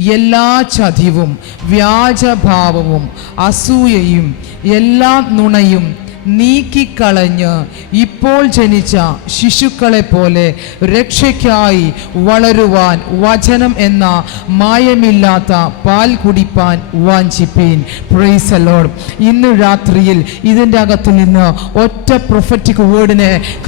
എല്ലാ ചതിവും വ്യാജഭാവവും അസൂയയും എല്ലാ നുണയും നീക്കിക്കളഞ്ഞ് ഇപ്പോൾ ജനിച്ച ശിശുക്കളെ പോലെ രക്ഷയ്ക്കായി വളരുവാൻ വചനം എന്ന മായമില്ലാത്ത പാൽ കുടിപ്പാൻ വാഞ്ചിപ്പീൻ. Praise the Lord. ഇന്ന് രാത്രിയിൽ ഇതിൻ്റെ അകത്തു നിന്ന് ഒറ്റ പ്രൊഫറ്റിക് വേർഡിനെ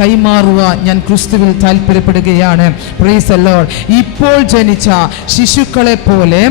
കൈമാറുവാൻ ഞാൻ ക്രിസ്തുവിൽ താല്പര്യപ്പെടുകയാണ്. Price the Lord. ഇപ്പോൾ ജനിച്ച ശിശുക്കളെ പോലെ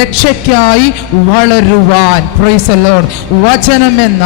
രക്ഷയ്ക്കായി വളരുവാൻ, പ്രൈസ് ദി ലോർഡ്, വചനം എന്ന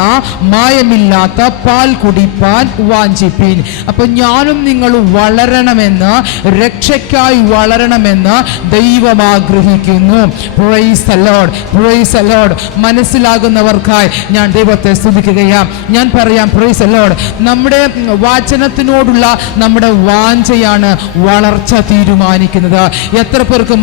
മായമില്ല പാൽ കുടിപ്പാൻ വാഞ്ചിപ്പീൻ. അപ്പൊ ഞാനും നിങ്ങൾ വളരണമെന്ന്, രക്ഷയ്ക്കായി വളരണമെന്ന് ദൈവം ആഗ്രഹിക്കുന്നു. Praise the Lord, praise the Lord. മനസ്സിലാകുന്നവർക്കായി ഞാൻ ദൈവത്തെ സ്തുതിക്കുകയാണ്. ഞാൻ പറയാം, പ്രൈസ് ദി ലോർഡ്. നമ്മുടെ വചനത്തിനോടുള്ള നമ്മുടെ വാഞ്ചയാണ് വളർച്ച തീരുമാനിക്കുന്നത്. എത്ര പേർക്ക്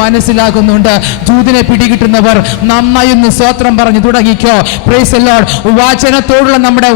മനസ്സിലാകുന്നുണ്ട്? ദൂതനെ പിടികിട്ടുന്നവർ നന്നായി ഒന്ന് സ്തോത്രം പറഞ്ഞു തുടങ്ങിക്കോ. Price the Lord. വചനത്തോടുള്ള നമ്മുടെ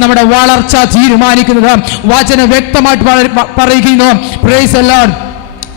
നമ്മുടെ വളർച്ച തീരുമാനിക്കുന്നത് വചനം വ്യക്തമായിട്ട് പറയുന്നു. Price the Lord.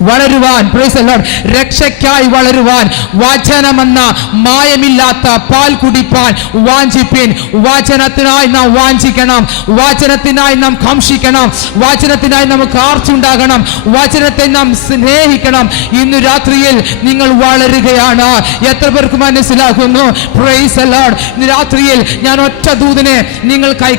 വളരുവാൻ, പ്രൈസ് ദി ലോർഡ്, രക്ഷയ്ക്കായി വളരുവാൻ വചനമെന്ന മായമില്ലാത്ത പാൽ കുടിപ്പാൻ വാഞ്ചിപ്പിൻ. വചനത്തിനായി നാം വാഞ്ചിക്കണം, വചനത്തിനായി നാം കാംക്ഷിക്കണം, വചനത്തിനായി നമുക്ക് ആർച്ചുണ്ടാകണം, വചനത്തെ നാം സ്നേഹിക്കണം. ഇന്ന് രാത്രിയിൽ നിങ്ങൾ വളരുകയാണ്. എത്ര പേർക്ക് മനസ്സിലാകുന്നു? Price the Lord. ഇന്ന് രാത്രിയിൽ ഞാൻ ഒറ്റ ദൂതനെ നിങ്ങൾക്കായി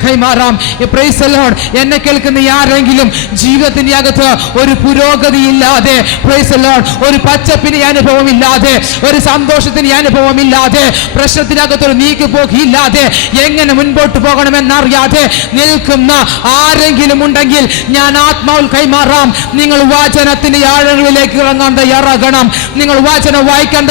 കൈമാറാം. Price the Lord. എന്നെ കേൾക്കുന്ന ആരെങ്കിലും ജീവിതത്തിന്റെ അകത്ത് ഒരു പുരോഗതിയില്ലാതെ, പ്രൈസ് ദി ലോർഡ്, ഒരു പച്ചപ്പിന് അനുഭവമില്ലാതെ, ഒരു സന്തോഷത്തിന് അനുഭവമില്ലാതെ, പ്രശ്നത്തിനകത്തൊരു നീക്കുപോക്കില്ലാതെ, എങ്ങനെ മുൻപോട്ട് പോകണമെന്നറിയാതെ നിൽക്കുന്ന ആരെങ്കിലും ഉണ്ടെങ്കിൽ ഞാൻ ആത്മാവിൽ കൈമാറാം. നിങ്ങൾ വചനത്തിന്റെ ആഴങ്ങളിലേക്ക് ഇറങ്ങാൻ തയ്യാറാകണം. നിങ്ങൾ വചനം വായിക്കാൻ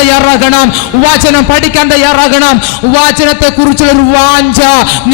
തയ്യാറാകണം, വചനം പഠിക്കാൻ തയ്യാറാകണം. വചനത്തെ കുറിച്ചുള്ള ഒരു വാഞ്ച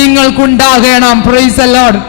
നിങ്ങൾക്കുണ്ടാകണം. Praise the Lord.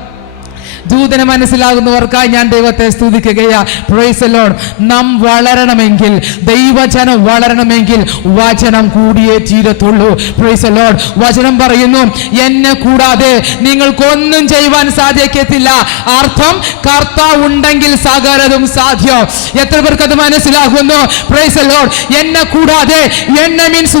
ദൂതനെ മനസ്സിലാകുന്നവർക്കായി ഞാൻ ദൈവത്തെ സ്തുതിക്കുകയാ. Price the Lord. നാം വളരണമെങ്കിൽ, ദൈവജനം വളരണമെങ്കിൽ വചനം കൂടിയേ തീരത്തുള്ളൂ. Price the Lord. വചനം പറയുന്നു, എന്നെ കൂടാതെ നിങ്ങൾക്കൊന്നും ചെയ്യുവാൻ സാധിക്കത്തില്ല. അർത്ഥം, കർത്താവ് ഉണ്ടെങ്കിൽ സകലതും സാധ്യം. എത്ര പേർക്ക് അത് മനസ്സിലാകുന്നു? Price the Lord. എന്നെ കൂടാതെ, എന്നെ മീൻസ്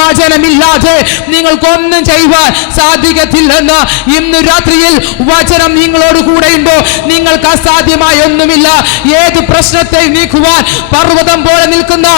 വചനമില്ലാതെ നിങ്ങൾക്കൊന്നും ചെയ്യുവാൻ സാധിക്കത്തില്ലെന്ന് ഇന്ന് രാത്രിയിൽ വചനം നിങ്ങളോട് കൂടെയുണ്ട്. നിങ്ങൾക്ക് അസാധ്യമായ ഒന്നുമില്ല. ഏത് പ്രശ്നത്തെ നീക്കുവാൻ, പർവ്വതം പോലെ നിൽക്കുന്ന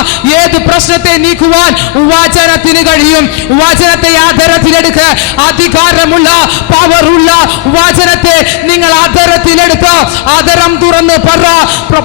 ഏത് പ്രശ്നത്തെ നീക്കുവാൻ വചനത്തിന് കഴിയും. വചനത്തെ ആദരത്തിലെടുക്കുക. അധികാരമുള്ള, പവറുള്ള വചനത്തെ നിങ്ങൾ ആദരത്തിലെടുത്ത് ആദരം തുറന്ന്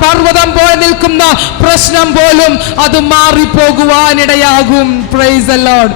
പർവ്വതം പോലെ നിൽക്കുന്ന പ്രശ്നം പോലും അത് മാറിപ്പോകുവാനിടയാകും. Price the Lord.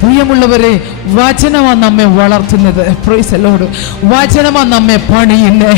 പ്രിയമുള്ളവരെ, വചനമാണ് നമ്മെ വളർത്തുന്നത്. Price the Lord. വചനമാണ് നമ്മെ പണിയുന്നത്.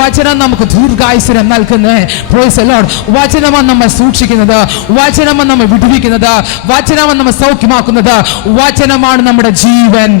വചനം നമുക്ക് ദീർഘായുസ്സിനെ നൽകുന്നത്. Price the Lord. വചനമാണ് നമ്മെ സൂക്ഷിക്കുന്നത്. വചനമാണ് നമ്മെ വിടുവിക്കുന്നത്. വചനമാണ് നമ്മെ സൗഖ്യമാക്കുന്നത്. വചനമാണ് നമ്മുടെ ജീവൻ.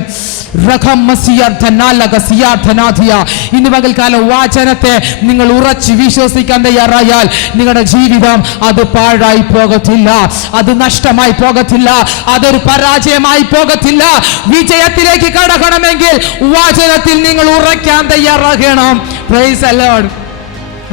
ഇന്ന് പകൽക്കാലം വചനത്തെ നിങ്ങൾ ഉറച്ചു വിശ്വസിക്കാൻ തയ്യാറായാൽ നിങ്ങളുടെ ജീവിതം അത് പാഴായി പോകത്തില്ല, അത് നഷ്ടമായി പോകത്തില്ല, അതൊരു പരാജയമായി പോകത്തില്ല. വിജയത്തിലേക്ക് കടക്കണമെങ്കിൽ വചനത്തിൽ നിങ്ങൾ ഉറയ്ക്കാൻ തയ്യാറാകണം. Praise the Lord.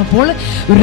അപ്പോൾ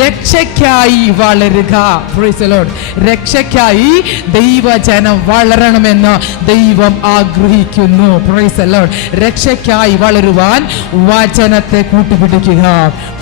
രക്ഷയ്ക്കായി വളരുക. Praise the Lord. രക്ഷയ്ക്കായി ദൈവജനം വളരണമെന്ന് ദൈവം ആഗ്രഹിക്കുന്നു. Praise the Lord. രക്ഷയ്ക്കായി വളരുവാൻ വചനത്തെ കൂട്ടുപിടിക്കുക.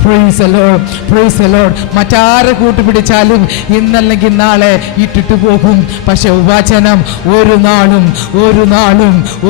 Praise the Lord. Praise the Lord. മറ്റാരെ കൂട്ടുപിടിച്ചാലും ഇന്നല്ലെങ്കിൽ നാളെ ഇട്ടിട്ട് പോകും. പക്ഷെ വചനം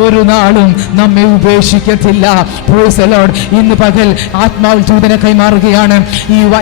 ഒരു നാളും നമ്മെ ഉപേക്ഷിക്കത്തില്ല. Price the Lord. ഇന്ന് പകൽ ആത്മാവിൽ ദൂതനെ കൈമാറുകയാണ്.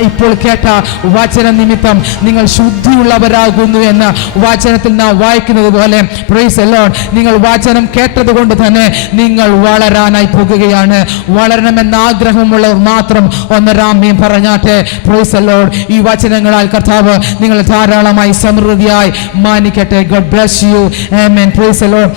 ഇപ്പോൾ കേട്ട വചന നിമിത്തം നിങ്ങൾ ശുദ്ധിയുള്ളവരാകുന്നു എന്ന് വചനത്തിൽ നാം വായിക്കുന്നത് പോലെ, പ്രൈസ് ദി ലോർഡ്, നിങ്ങൾ വചനം കേട്ടത് കൊണ്ട് തന്നെ നിങ്ങൾ വളരാനായി പോകുകയാണ്. വളരണമെന്ന ആഗ്രഹമുള്ളവർ മാത്രം ഒന്നരാമ്യം പറഞ്ഞാട്ടെ. Praise the Lord. ഈ വചനങ്ങളാൽ കർത്താവ് നിങ്ങൾ ധാരാളമായി സമൃദ്ധിയായി മാനിക്കട്ടെ. God bless you. ആമേൻ. Praise the Lord.